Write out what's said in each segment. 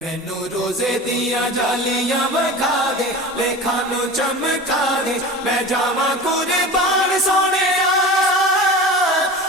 मैनू रोजे दिया जालियां विखा दे, लेखा नू चमका दे। मैं जावां कुर्बान सोहणिया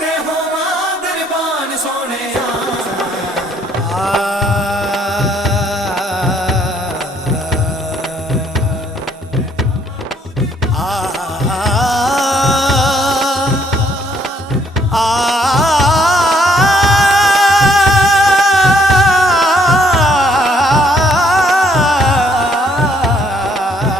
ते होवां दरबान सोहणिया।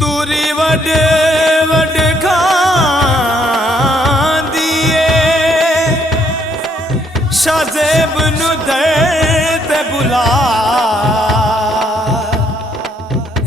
दूरी वडे वडे खांदी शाज़ेब नू दे ते बुला।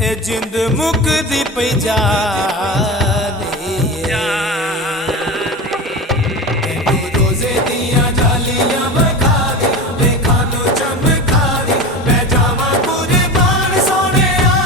ए जिंद मुकदी पई जानी रोजे दिया जालियां विखा दे, लेखा नू चमका दे। मैं जावां कुर्बान सोहणिया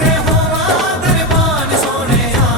ते होवां दरबान सोहणिया।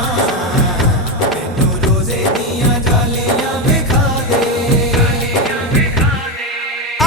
मैनू रोजे दिया जालियां विखा दे।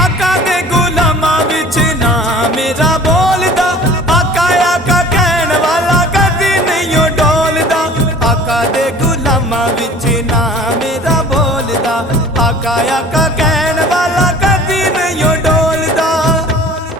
आका दे गुलामां विच ना मेरा बोलदा, आका आका कहण वाला कदी नहीं ओ डोलदा। आका दे गुलामां विच ना मेरा बोलदा, आका आका कहण वाला कदी नहीं ओ डोलदा।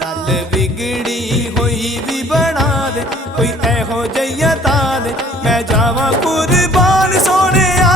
गल बिगड़ी होई भी बना दे, कोई एहो जइया तां दे। मैं जावां कुर्बान सोहणिया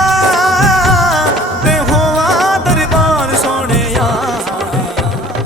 ते होवां दरबान सोहणिया।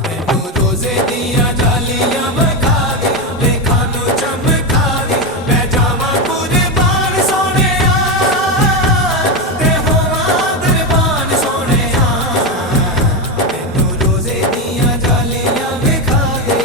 मैनू रोजे दिया जालियां विखा दे, लेखा नू चमका दे। मैं जावां कुर्बान सोहणिया ते होवां दरबान सोहणिया। मैनू रोजे दिया जालियां विखा दे।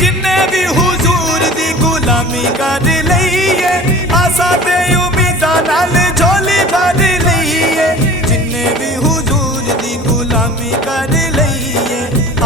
जिन्ने भी हुजूर दी गुलामी कर लईए, आसा ते उम्मीदां नाल झोली भर लईए। जिन्ने भी हुजूर दी गुलामी कर लईए,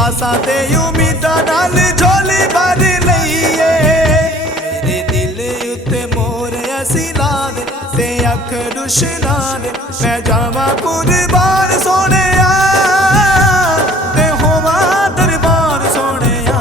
आसा ते उम्मीदां नाल झोली भर लईए। मेरे दिल उत्ते मोर असी ला दे ते अख रुशना दे। मैं जावां कुर्बान सोहणिया ते होवां दरबान सोहणिया।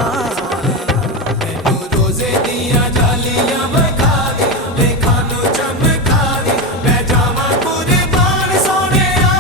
मैनू रोजे दिया जालियां विखा दे, लेखा नू चमका दे। मैं जावां कुर्बान सोहणिया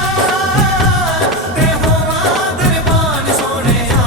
ते होवां दरबान सोहणिया।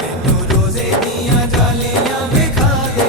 मैनू रोजे दिया जालियां विखा दे।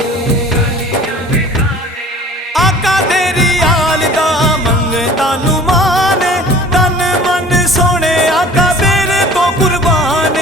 आका तेरी आल दा मंगता नू माने, तन मन सोहणे आका तेरे तो कुर्बान।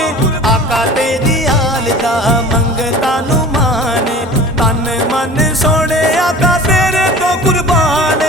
आका तेरी आल दा मंगता नू माने, तन मन सोहणे आका तेरे तो कुर्बान।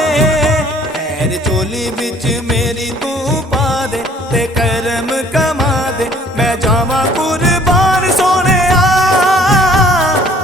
खैर चोली बिच मेरी तू पा दे ते करम कमा दे। मैं जावां कुर्बान सोहणिया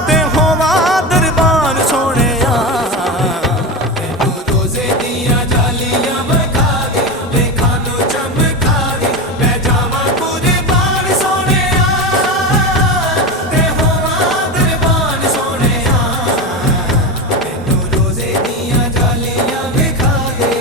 ते होवां दरबान सोहणिया। मैनू रोजे दिया जालियां विखा दे, लेखा नू चमका दे। मैं जावां कुर्बान सोहणिया ते होवां दरबान सोहणिया। मैनू रोजे दिया जालियां विखा दे।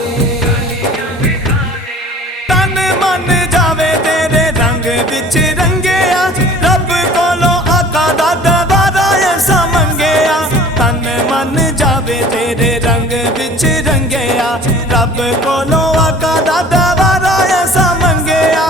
तन मन जावे तेरे रंग विच रंगिया, रब कोलों आका दा दवारा ऐसा मंगिया। तन मन जावे तेरे रंग विच रंगिया, रब कोलों आका दा दवारा ऐसा मंगिया।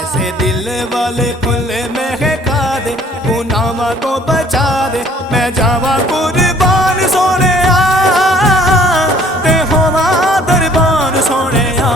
ऐसे दिल वाले फुल महका दे, गुनाहां तो बचा दे। मैं जावां कुर्बान सोहणिया ते होवां दरबान सोहणिया।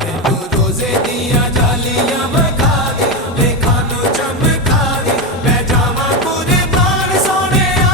मैनू रोजे दिया जालियां विखा दे, लेखा नू चमका दे। मैं जावां कुर्बान सोहणिया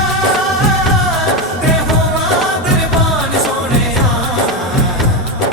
ते होवां दरबान सोहणिया।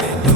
मैनू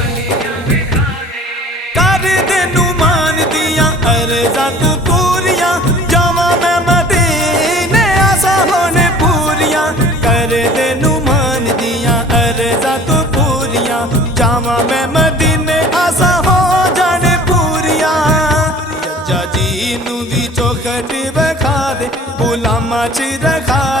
ਚ ਰਖਾ